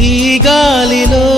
ఈ గాలిలో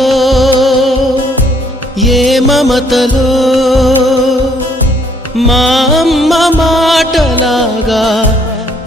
ఏ మమతలో మా అమ్మ మాటలాగా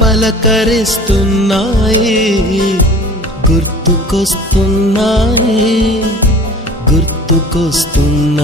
పలకరిస్తున్నాయి, గుర్తుకొస్తున్నాయి, గుర్తుకొస్తున్నాయి.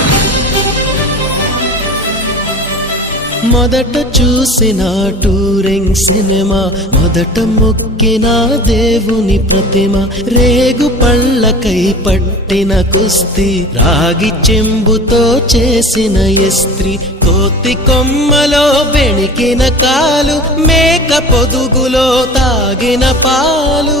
మొదట చూసిన టూరింగ్ సినిమా, మొదట మొక్కిన దేవుని ప్రతిమ, రేగు పళ్ళకై పట్టిన కుస్తీ, రాగి చెంబుతో చేసిన ఇస్త్రీ, కోతి కొమ్మలో బెణికిన కాలు, మేక పొదుగులో తాగిన పాలు,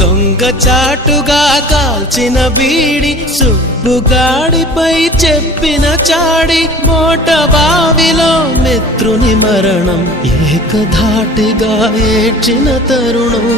దొంగ చాటుగా కాల్చిన బీడి, సుబ్బుగాడిపై చెప్పిన చాడి, మోట బావిలో మిత్రుని మరణం, ఏకధాటిగా ఏడ్చిన తరుణం.